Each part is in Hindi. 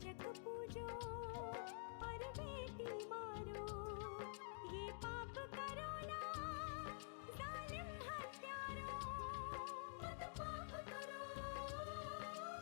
कंजक पूजो और बेटी मारो, ये पाप करो ना जालिम हत्यारों। मत पाप करो,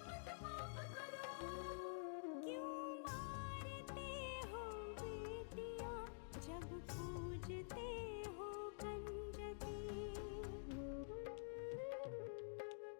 मत पाप करो। क्यों मारते हो बेटियां जब पूजते हो कंजकी।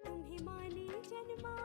तुम्हें माँ ने जन्मा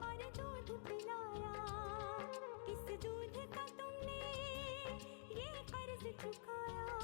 और दूध पिलाया, इस दूध का तुमने ये कर्ज चुकाया,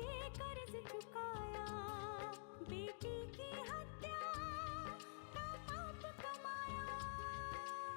ये कर्ज चुकाया। बेटी की हत्या का पाप कमाया।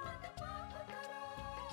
मत पाप करो,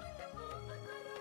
मत पाप करो।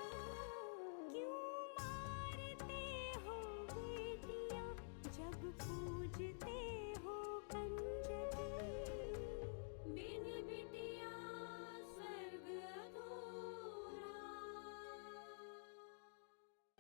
क्यों मारते हो बेटियां जब पूजते हो कंजकी। बिन बिटिया स्वर्ग अधूरा।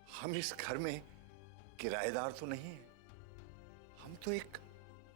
हम इस घर में किराएदार तो नहीं हैं, हम तो एक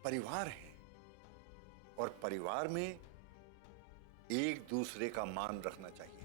परिवार हैं और परिवार में एक दूसरे का मान रखना चाहिए।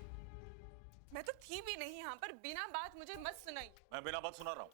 मैं तो थी भी नहीं यहाँ पर, बिना बात मुझे मत सुनाई। मैं बिना बात सुना रहा हूं।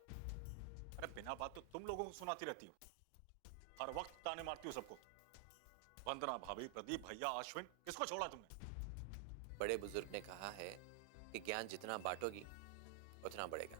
अरे बिना बात तो तुम लोगों को सुनाती रहती हो, हर वक्त ताने मारती हो सबको। वंदना भाभी, प्रदीप भैया, अश्विन, किसको छोड़ा तुमने? बड़े बुजुर्ग ने कहा है कि ज्ञान जितना बांटोगी उतना बढ़ेगा।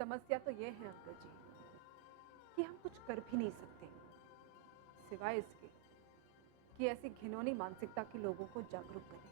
समस्या तो ये है अंकल जी कि हम कुछ कर भी नहीं सकते सिवाय इसके कि ऐसी घिनौनी मानसिकता के लोगों को जागरूक करें।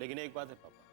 लेकिन एक बात है पापा,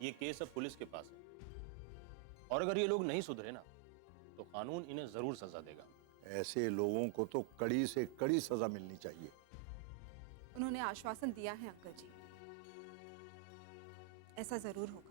ये केस अब पुलिस के पास है और अगर ये लोग नहीं सुधरे ना तो कानून इन्हें जरूर सजा देगा। ऐसे लोगों को तो कड़ी से कड़ी सजा मिलनी चाहिए। उन्होंने आश्वासन दिया है अंकल जी, ऐसा जरूर होगा।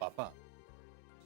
पापा,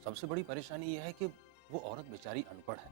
सबसे बड़ी परेशानी यह है कि वो औरत बेचारी अनपढ़ है,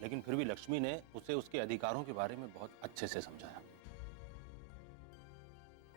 लेकिन फिर भी लक्ष्मी ने उसे उसके अधिकारों के बारे में बहुत अच्छे से समझाया,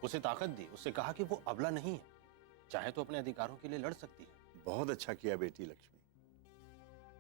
उसे ताकत दी, उससे कहा कि वो अबला नहीं है, चाहे तो अपने अधिकारों के लिए लड़ सकती है। बहुत अच्छा किया बेटी लक्ष्मी।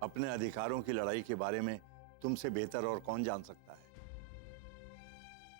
अपने अधिकारों की लड़ाई के बारे में तुमसे बेहतर और कौन जान सकता है।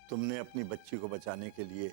तुमने अपनी बच्ची को बचाने के लिए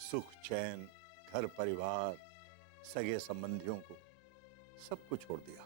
सुख चैन, घर परिवार, सगे संबंधियों को सब कुछ छोड़ दिया।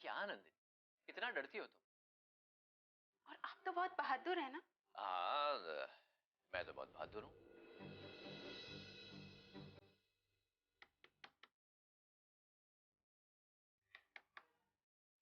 क्या आनंदित, इतना डरती हो तुम? और आप तो बहुत बहादुर है ना। हाँ, मैं तो बहुत बहादुर हूँ।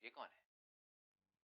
ये कौन है?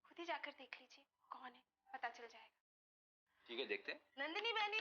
खुद ही जाकर देख लीजिए कौन है, पता चल जाएगा। ठीक है, देखते हैं। नंदिनी बहनी,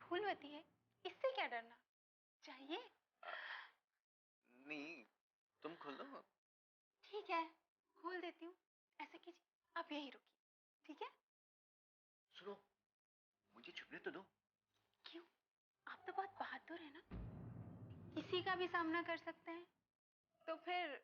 फूलवती है, इससे क्या डरना चाहिए। नहीं, तुम खोल दो। ठीक है, खोल देती हूँ। ऐसे कीजिए, आप यही रुकिए, ठीक है। सुनो, मुझे छुपने तो दो। क्यों, आप तो बहुत बहादुर है ना, किसी का भी सामना कर सकते हैं, तो फिर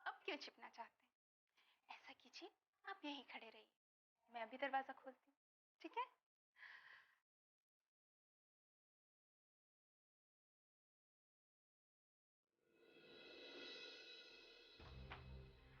अब क्यों छिपना चाहते हैं। ऐसा कीजिए, आप यहीं खड़े रहिए, मैं अभी दरवाजा खोलती हूँ, ठीक है।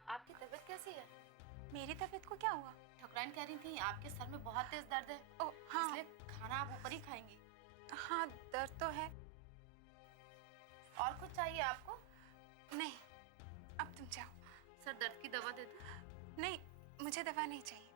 आपकी तबीयत कैसी है? मेरी तबीयत को क्या हुआ? ठकुराइन कह रही थी आपके सर में बहुत तेज दर्द है। ओ हाँ, इसलिए खाना आप ऊपर ही खाएंगी। हाँ दर्द तो है। और कुछ चाहिए आपको? नहीं, अब तुम जाओ। सर दर्द की दवा दे दूं? नहीं, मुझे दवा नहीं चाहिए।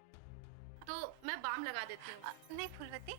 तो मैं बाम लगा देती हूँ। नहीं फूलवती,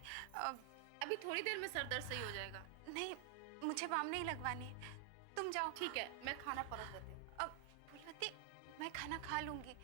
अभी थोड़ी देर में सर दर्द सही हो जाएगा। नहीं, मुझे बाम नहीं लगवानी है, तुम जाओ। ठीक है, मैं खाना परोस देती हूँ। अब फूलवती, मैं खाना खा लूंगी,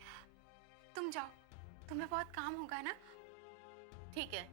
तुम जाओ, तुम्हें बहुत काम होगा ना। ठीक है,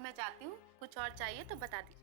मैं जाती हूँ, कुछ और चाहिए तो बता दीजिए।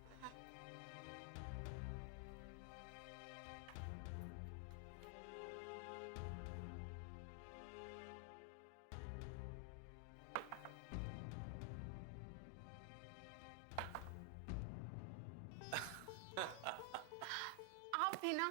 भी ना।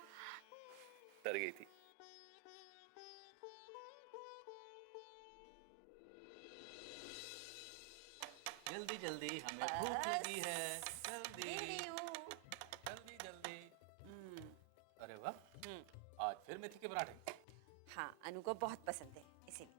डर गई थी। जल्दी जल्दी हमें भूख लगी है, जल्दी जल्दी जल्दी। अरे वाह, आज फिर मेथी के पराठे। हाँ, अनु को बहुत पसंद है इसीलिए।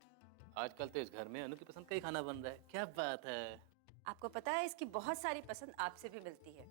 आजकल तो इस घर में अनु की पसंद का ही खाना बन रहा है। क्या बात है। आपको पता है इसकी बहुत सारी पसंद आपसे भी मिलती है।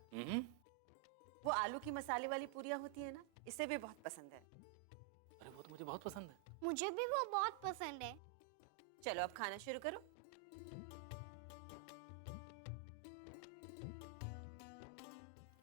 वो आलू की मसाले वाली पूरियां होती है ना, इसे भी बहुत पसंद है। अरे वो तो मुझे बहुत पसंद है। मुझे भी वो बहुत पसंद है। चलो अब खाना शुरू करो।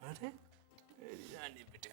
अरे रानी बेटे,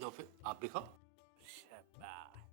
लो फिर आप भी खाओ। शाबाश।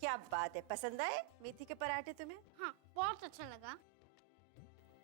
क्या बात है, पसंद आए मेथी के पराठे तुम्हें? हाँ, बहुत अच्छा लगा।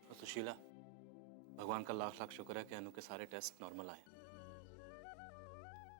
तो सुशीला, भगवान का लाख लाख शुक्र है कि अनु के सारे टेस्ट नॉर्मल आए।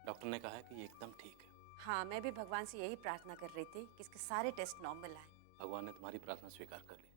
डॉक्टर ने कहा है कि ये एकदम ठीक है। हाँ, मैं भी भगवान से यही प्रार्थना कर रही थी कि इसके सारे टेस्ट नॉर्मल आए। भगवान ने तुम्हारी प्रार्थना स्वीकार कर ली।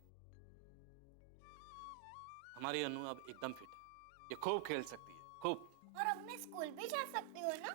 हमारी अनु अब एकदम फिट है, ये खूब खेल सकती है, खूब। और अब मैं स्कूल भी जा सकती हूँ ना?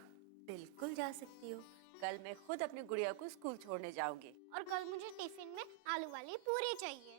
बिल्कुल जा सकती हो। कल मैं खुद अपनी गुड़िया को स्कूल छोड़ने जाऊंगी। और कल मुझे टिफिन में आलू वाली पूरी चाहिए।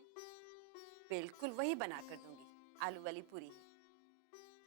बिल्कुल वही बना कर दूंगी, आलू वाली पूरी ही।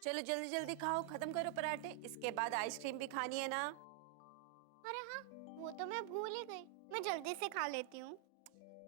चलो जल्दी जल्दी खाओ, खत्म करो पराठे, इसके बाद आइसक्रीम भी खानी है ना। अरे हाँ, वो तो मैं भूल ही गई। मैं जल्दी से खा लेती हूँ।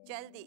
जल्दी।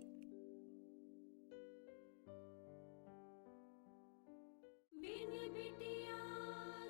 बिन बिटिया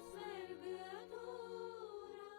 स्वर्ग अधूरा।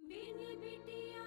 बिन बिटिया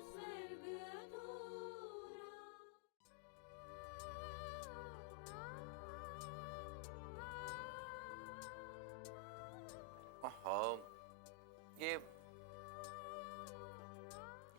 स्वर्ग अधूरा। हाँ, ये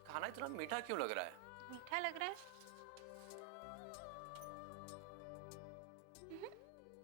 खाना इतना मीठा क्यों लग रहा है? मीठा लग रहा है?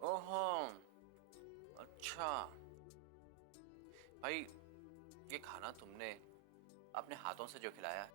ओहो, अच्छा। भाई, ये खाना तुमने अपने हाथों से जो खिलाया है।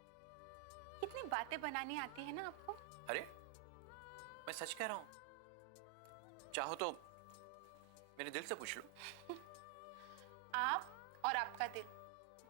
कितनी बातें बनानी आती है ना आपको। अरे, मैं सच कह रहा हूं। चाहो तो मेरे दिल से पूछ लो। आप और आपका दिल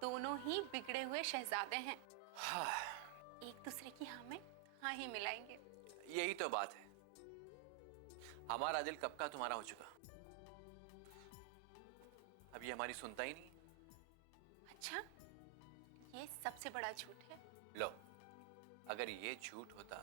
दोनों ही बिगड़े हुए शहजादे हैं। हाँ। एक दूसरे की हाँ में हाँ ही मिलाएंगे। यही तो बात है। हमारा दिल कब का तुम्हारा हो चुका, अब ये हमारी सुनता ही नहीं। अच्छा, ये सबसे बड़ा झूठ है। लो, अगर ये झूठ होता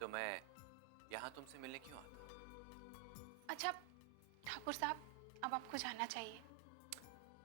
तो मैं यहां तुमसे मिलने क्यों आता? अच्छा ठाकुर साहब, अब आपको जाना चाहिए,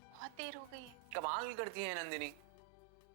बहुत देर हो गई है। कमाल करती है नंदिनी,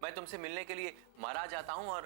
मैं तुमसे मिलने के लिए मारा जाता हूं और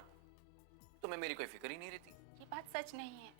तुम्हें मेरी कोई फिक्र ही नहीं रहती। ये बात सच नहीं है,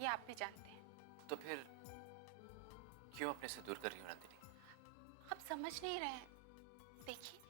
ये आप भी जानते हैं। तो फिर क्यों अपने से दूर कर रही हो नंदिनी? आप समझ नहीं रहे हैं। देखिए,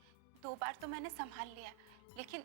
2 बार तो मैंने संभाल लिया, लेकिन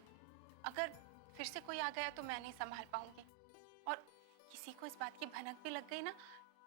अगर फिर से कोई आ गया तो मैं नहीं संभाल पाऊंगी। और किसी को इस बात की भनक भी लग गई ना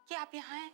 कि आप यहाँ हैं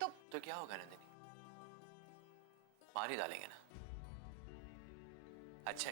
तो क्या होगा नंदिनी? मार ही डालेंगे ना। अच्छा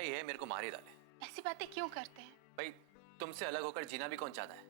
ही है मेरे को मार ही डाले। ऐसी बातें क्यों करते हैं? भाई, तुमसे अलग होकर जीना भी कौन चाहता है?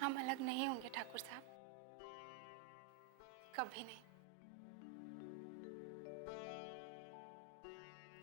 हम अलग नहीं होंगे ठाकुर साहब, कभी नहीं।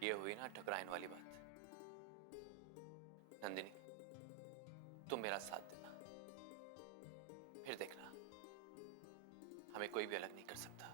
ये हुई ना ठकराइन वाली बात। नंदिनी, तुम मेरा साथ देना, फिर देखना हमें कोई भी अलग नहीं कर सकता।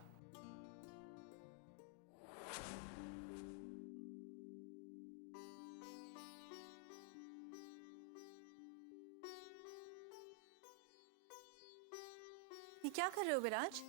ये क्या कर रहे हो विराज?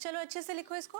चलो अच्छे से लिखो इसको।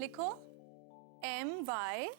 लिखो MYNAME।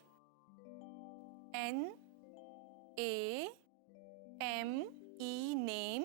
Name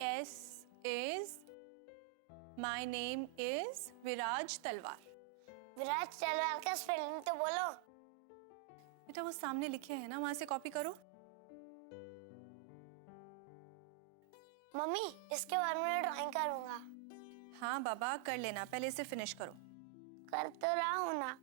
S is, my name is विराज तलवार। विराज तलवार का स्पेलिंग तो बोलो। बेटा वो सामने लिखे हैं ना, वहां से कॉपी करो। मम्मी इसके बाद में ड्राइंग करूंगा। हाँ बाबा कर लेना, पहले इसे फिनिश करो। कर तो रहा हूँ ना।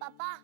पापा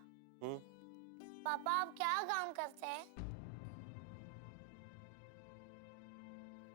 पापा आप क्या काम करते हैं?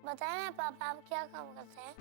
बताए ना पापा आप क्या काम करते हैं?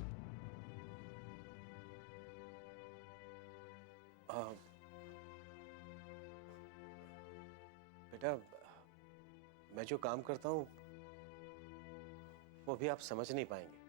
बेटा मैं जो काम करता हूँ वो भी आप समझ नहीं पाएंगे।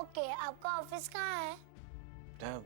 ओके, आपका ऑफिस कहाँ है? बेटा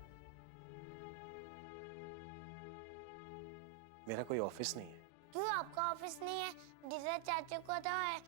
मेरा कोई ऑफिस नहीं है। क्यों आपका ऑफिस नहीं है? धीरज चाचू को तो है।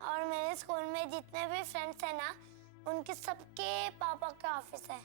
और मेरे स्कूल में जितने भी फ्रेंड्स हैं ना, उनके सबके पापा का ऑफिस है।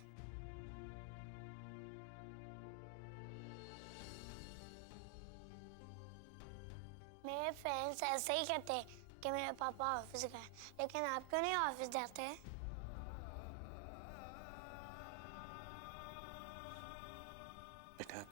मेरे फ्रेंड्स ऐसे ही कहते हैं कि मेरे पापा ऑफिस गए, लेकिन आप क्यों नहीं ऑफिस जाते हैं? बेटा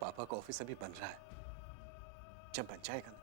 पापा का ऑफिस अभी बन रहा है, जब बन जाएगा ना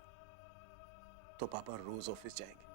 तो पापा रोज ऑफिस जाएंगे,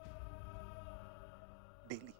डेली।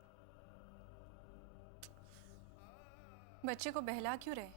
बच्चे को बहला क्यों रहे?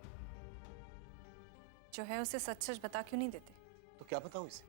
जो है उसे सच सच बता क्यों नहीं देते? तो क्या बताऊं इसे?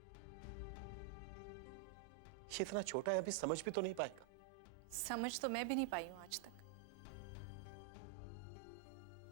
ये इतना छोटा है, अभी समझ भी तो नहीं पाएगा। समझ तो मैं भी नहीं पाई हूं आज तक,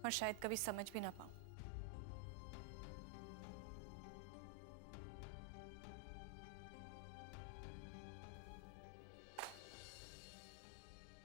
और शायद कभी समझ भी ना पाऊं।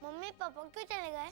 मम्मी पापा क्यों चले गए?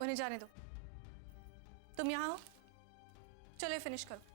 उन्हें जाने दो, तुम यहाँ हो, चलो फिनिश करो।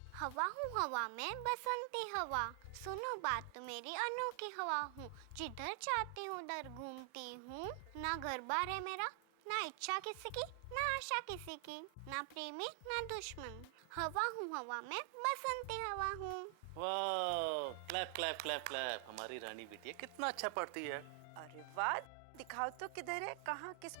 हवा हूँ हवा में बसंती हवा, सुनो बात तो मेरी अनोखी हवा हूँ, जिधर चाहती हूँ उधर घूमती हूँ, ना घर बार है मेरा, ना इच्छा किसी की, ना आशा किसी की, ना प्रेमी ना दुश्मन, हवा हूँ हवा में बसंती हवा हूँ। वाह, क्लैप क्लैप क्लैप क्लैप। हमारी रानी बिटिया कितना अच्छा पढ़ती है। अरे वाह, दिखाओ तो किधर है, कहाँ, किस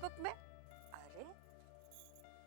बुक में? अरे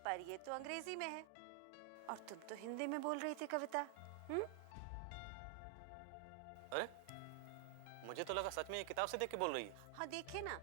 पर ये तो अंग्रेजी में है और तुम तो हिंदी में बोल रही थी कविता। अरे मुझे तो लगा सच में ये किताब से देख के बोल रही है। हाँ देखे ना।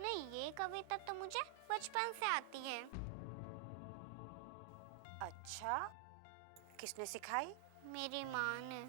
नहीं, ये कविता तो मुझे बचपन से आती है। अच्छा, किसने सिखाई? मेरी माँ ने।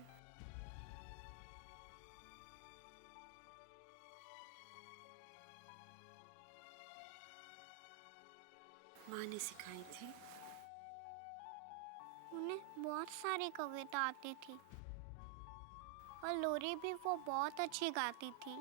माँ ने सिखाई थी? उन्हें बहुत सारी कविता आती थी और लोरी भी वो बहुत अच्छी गाती थी।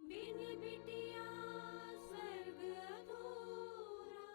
बिन बिटिया स्वर्ग अधूरा।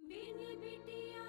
बिन बिटिया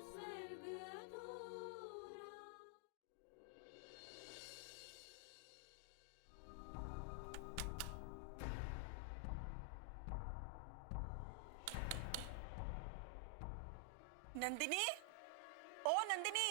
स्वर्ग अधूरा। नंदिनी, ओ नंदिनी।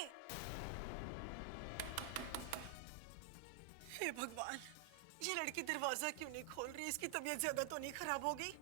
हे भगवान, ये लड़की दरवाजा क्यों नहीं खोल रही? इसकी तबीयत ज्यादा तो नहीं खराब हो गई?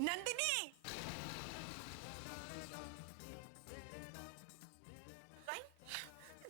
नंदिनी!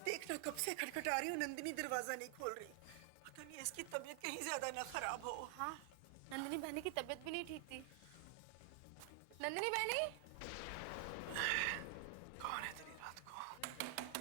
देखना कब से खटखटा रही हूँ, नंदिनी दरवाजा नहीं खोल रही। इसकी तबीयत कहीं ज्यादा ना खराब हो। हाँ, नंदिनी बहनी की तबीयत भी नहीं ठीक थी। नंदिनी बहनी, कौन है इतनी रात को?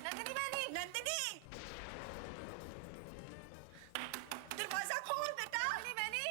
नंदिनी बहनी, नंदिनी, दरवाजा खोल बेटा। नंदिनी बहनी।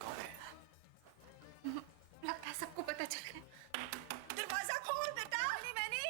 कौन है? लगता है सबको पता चल गया। दरवाजा खोल बेटा। नंदिनी बहनी,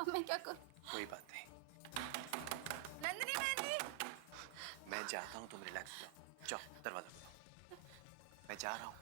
अब मैं क्या करूं? कोई बात नहीं, नंदिनी बहनी। मैं जाता हूँ, तुम रिलैक्स हो जाओ। जाओ, दरवाजा खोलो। मैं जा रहा हूँ।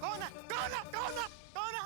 कौन है? कौन है? कौन है? कौन है?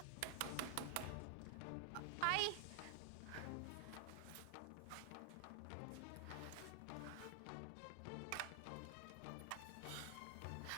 आई।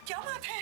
क्या बात है?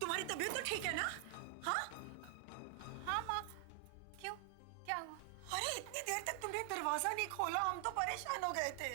तुम्हारी तबीयत तो ठीक है ना? हाँ? हाँ माँ, क्यों? क्या हुआ? अरे इतनी देर तक तुमने दरवाजा नहीं खोला, हम तो परेशान हो गए थे।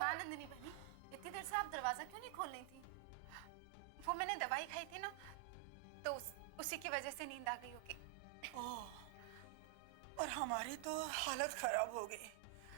हाँ नंदिनी बहनी, इतनी देर से आप दरवाजा क्यों नहीं खोल रही थी? वो मैंने दवाई खाई थी ना, तो उसी की वजह से नींद आ गई होगी। ओह, और हमारी तो हालत खराब हो गई,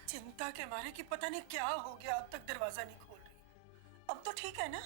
चिंता के मारे कि पता नहीं क्या हो गया, अब तक दरवाजा नहीं खोल रही। अब तो ठीक है ना?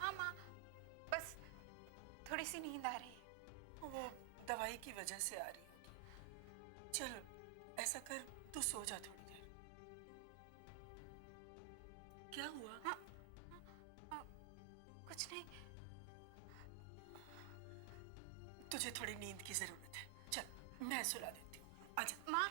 हाँ माँ, बस थोड़ी सी नींद आ रही है। वो दवाई की वजह से आ रही होगी। चल ऐसा कर, तू सो जा थोड़ी देर। क्या हुआ? हाँ, कुछ नहीं। तुझे थोड़ी नींद की जरूरत है, चल मैं सुला देती हूँ, आजा। माँ,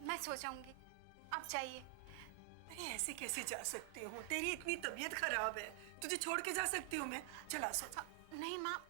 मैं सो जाऊंगी, आप जाइए। अरे ऐसे कैसे जा सकती हूँ? तेरी इतनी तबीयत खराब है, तुझे छोड़ के जा सकती हूँ मैं? चला सो जा। नहीं माँ,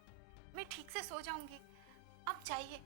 मैं ठीक से सो जाऊंगी, आप जाइए,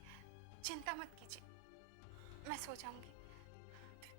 चिंता मत कीजिए, मैं सो जाऊंगी।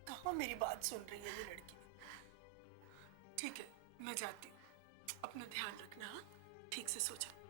कहाँ मेरी बात सुन रही है ये लड़की? ठीक है, मैं जाती हूँ, अपना ध्यान रखना। हाँ, ठीक से सो जा।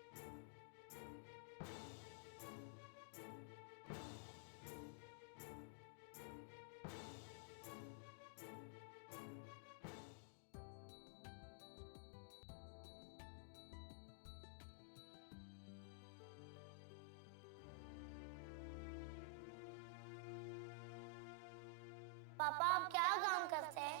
पापा आप क्या काम करते हैं?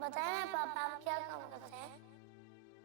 बताए ना पापा, आप क्या काम करते हैं?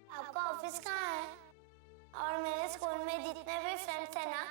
आपका ऑफिस कहाँ है? और मेरे स्कूल में जितने भी फ्रेंड्स हैं ना,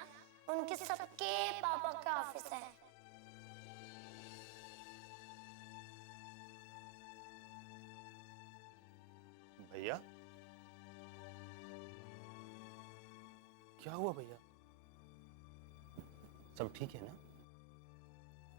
उनके सबके पापा का ऑफिस है। भैया, क्या हुआ भैया? सब ठीक है ना?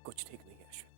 कुछ ठीक नहीं है अश्विन,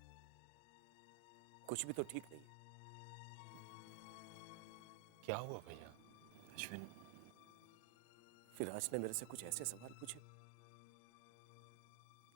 कुछ भी तो ठीक नहीं है। क्या हुआ भैया? अश्विन, फिराज ने मेरे से कुछ ऐसे सवाल पूछे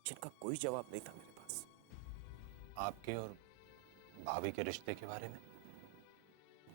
जिनका कोई जवाब नहीं था मेरे पास। आपके और भाभी के रिश्ते के बारे में?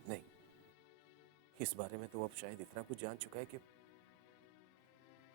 नहीं, इस बारे में तो अब शायद इतना कुछ जान चुका है कि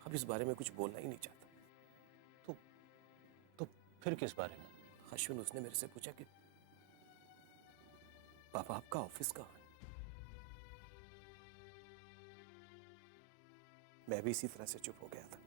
अब इस बारे में कुछ बोलना ही नहीं चाहता। तो फिर किस बारे में? अश्विन, उसने मेरे से पूछा कि पापा आपका ऑफिस कहाँ है? मैं भी इसी तरह से चुप हो गया था,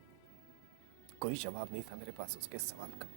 कोई जवाब नहीं था मेरे पास उसके सवाल का।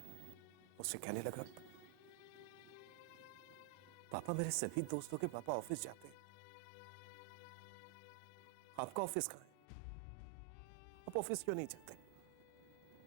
उससे कहने लगा, पापा मेरे सभी दोस्तों के पापा ऑफिस जाते हैं, आपका ऑफिस कहाँ है? आप ऑफिस क्यों नहीं जाते?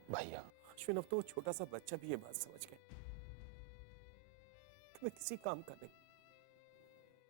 भैया अश्विन, अब तो वो छोटा सा बच्चा भी ये बात समझ गया कि मैं किसी काम का नहीं,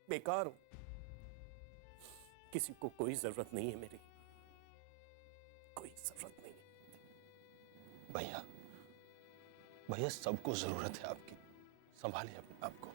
बेकार हूं, किसी को कोई जरूरत नहीं है मेरी, कोई जरूरत नहीं। भैया, भैया सबको जरूरत है आपकी, संभालिए अपने आप को।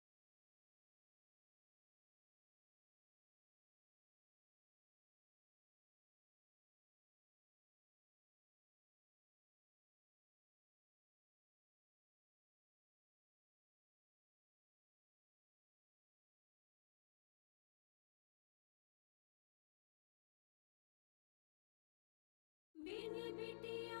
बिन बिटिया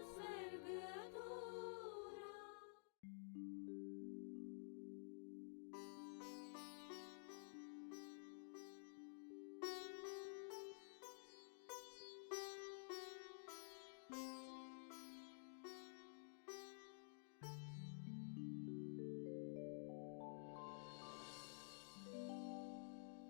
स्वर्ग अधूरा।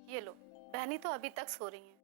ये लो, बहनी तो अभी तक सो रही हैं।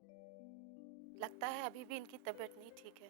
लगता है अभी भी इनकी तबीयत नहीं ठीक है।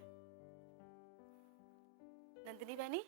नंदिनी बहनी,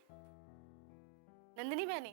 नंदिनी बहनी,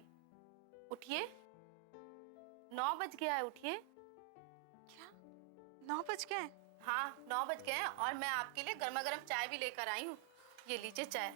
उठिए, 9 बज गया है, उठिए। क्या 9 बज गए? हाँ, 9 बज गए हैं और मैं आपके लिए गर्मा गर्म चाय भी लेकर आई हूँ। ये लीजिए चाय।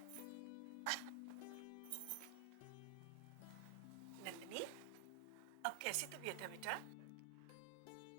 नंदिनी, अब कैसी तबीयत है बेटा?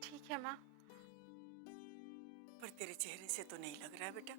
ठीक है माँ। पर तेरे चेहरे से तो नहीं लग रहा है बेटा।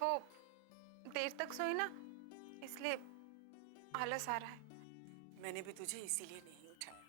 वो देर तक सोई ना, इसलिए आलस आ रहा है। मैंने भी तुझे इसीलिए नहीं उठाया।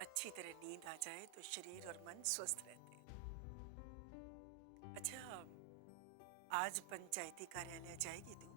अच्छी तरह नींद आ जाए तो शरीर और मन स्वस्थ रहते हैं। अच्छा, आज पंचायती कार्यालय जाएगी तू?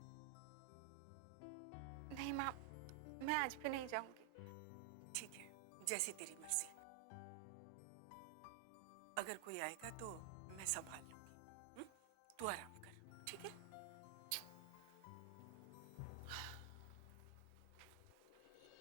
नहीं माँ, मैं आज भी नहीं जाऊंगी। ठीक है, जैसी तेरी मर्जी। अगर कोई आएगा तो मैं संभाल लूंगी। तू आराम कर, ठीक है?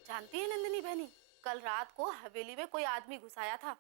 जानती है नंदिनी बहनी, कल रात को हवेली में कोई आदमी घुस आया था।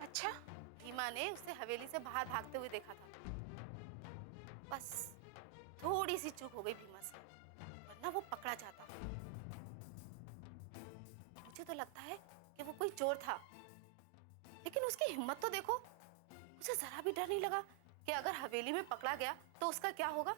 अच्छा? भीमा ने उसे हवेली से बाहर भागते हुए देखा था। बस थोड़ी सी चूक हो गई भीमा से, वरना वो पकड़ा जाता। मुझे तो लगता है कि वो कोई चोर था, लेकिन उसकी हिम्मत तो देखो। उसे जरा भी डर नहीं लगा कि अगर हवेली में पकड़ा गया तो उसका क्या होगा।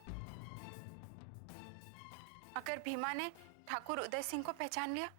अगर भीमा ने ठाकुर उदय सिंह को पहचान लिया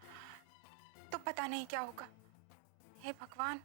तो पता नहीं क्या होगा। हे भगवान।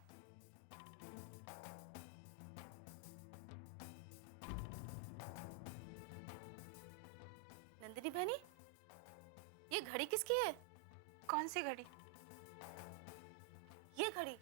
नंदिनी बहनी, ये घड़ी किसकी है? कौन सी घड़ी? ये घड़ी।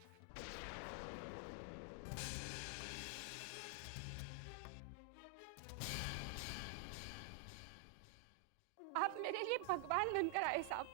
आप मेरे लिए भगवान बनकर आए साहब।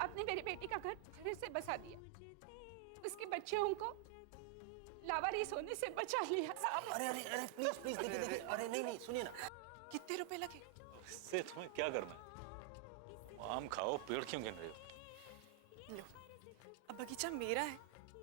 आपने मेरी बेटी का घर फिर से बसा दिया, उसके बच्चियों को लावारिस होने से बचा लिया साहब। अरे अरे अरे प्लीज प्लीज देखिए देखिए, अरे नहीं नहीं सुनिए ना। कितने रुपए लगे? इससे तुम्हें क्या करना है? आम खाओ, पेड़ क्यों गिन रहे हो? लो, अब बगीचा मेरा है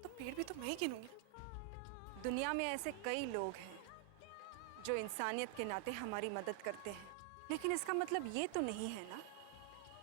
तो पेड़ भी तो मैं ही गिनूंगी। दुनिया में ऐसे कई लोग हैं जो इंसानियत के नाते हमारी मदद करते हैं, लेकिन इसका मतलब ये तो नहीं है ना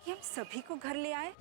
कि हम सभी को घर ले आए